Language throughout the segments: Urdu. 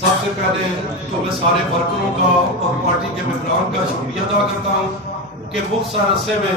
سب سے پہلے تو میں سارے ورکروں کا اور پارٹی کے ممبران کا شکریہ ادا کرتا ہوں کہ مختصر عرصے میں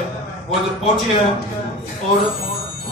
وہ ادھر پہنچے ہیں، اور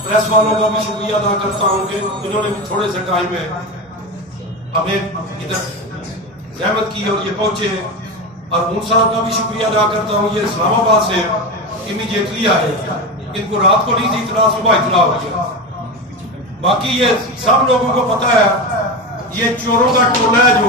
پریس والوں کا بھی شکریہ ادا کرتا ہوں کہ انہوں نے بھی تھوڑے سے ٹائم میں ہمیں ادھر زحمت کی اور یہ پہنچے، اور ان صاحب کا بھی شکریہ ادا کرتا ہوں، یہ اسلام آباد سے امیڈیٹلی آئے، ان کو رات کو نہیں تھی اطلاع، صبح اطلاع ہو گیا۔ باقی یہ سب لوگوں کو پتہ ہے یہ چوروں کا ٹولہ ہے جو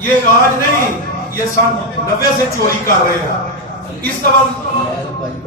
یہ آج نہیں، یہ سن 90 سے چوری کر رہے ہیں۔ اس طرح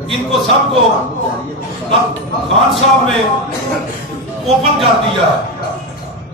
ان کو سب کو خان صاحب نے اوپن کر دیا ہے۔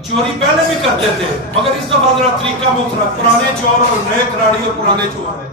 چوری پہلے بھی کرتے تھے مگر اس دفعہ ذرا طریقہ مختلف، پرانے چور اور نئے کراڑی اور پرانے چور،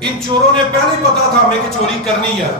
ان چوروں نے پہلے ہی پتا تھا ہمیں کہ چوری کرنی ہے،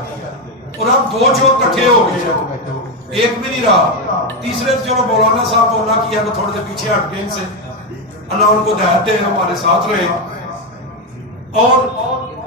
اور اب دو چور کٹھے ہو گئے، ایک بھی نہیں رہا، تیسرے چلو مولانا صاحب کو اللہ کیا کہ تھوڑے سے پیچھے ہٹ گئے ان سے، اللہ ان کو ہدایت دے، ہمارے ساتھ رہے، اور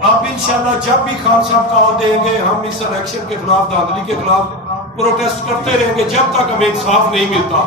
آپ انشاءاللہ جب بھی خان صاحب کال دیں گے ہم اس الیکشن کے خلاف، دھاندلی کے خلاف پروٹیسٹ کرتے رہیں گے جب تک ہمیں انصاف نہیں ملتا۔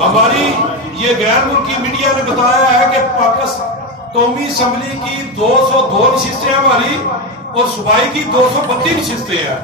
ہماری یہ غیر ملکی میڈیا نے بتایا ہے کہ پاکستان قومی اسمبلی کی 202 نشستیں ہماری اور صوبائی کی 232 نشستیں ہیں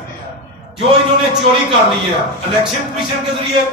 جو انہوں نے چوری کر لی ہے الیکشن کمیشن کے ذریعے۔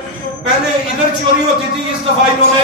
پہلے ادھر چوری ہوتی تھی، اس دفعہ انہوں نے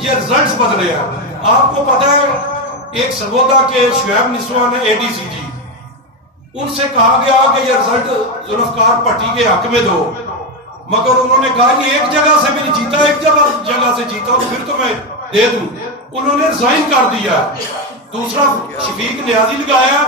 یہ رزلٹس بدلے ہیں۔ آپ کو پتا ہے ایک سرگودا کے شعیب نسواں نے اے ڈی سی جی، ان سے کہا گیا کہ یہ رزلٹ ذوالفقار بھٹی کے حق میں دو، مگر انہوں نے کہا کہ ایک جگہ سے بھی نہیں جیتا، ایک جگہ سے جیتا تو پھر تو میں دے دوں۔ انہوں نے ریزائن کر دیا، دوسرا شفیق نیازی لگایا،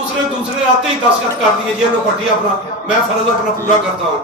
اس نے دوسرے آتے ہی دستخط کر دیے، یہ لو بھٹی اپنا، میں فرض اپنا پورا کرتا ہوں۔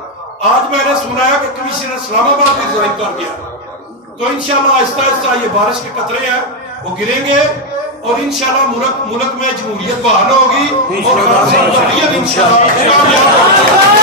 آج میں نے سنا ہے کہ کمشنر اسلام آباد بھی ریزائن کر دیا، تو انشاءاللہ آہستہ آہستہ یہ بارش کے قطرے ہیں وہ گریں گے، اور انشاءاللہ ملک میں جمہوریت بحال ہوگی اور انشاءاللہ کامیاب ہوگی۔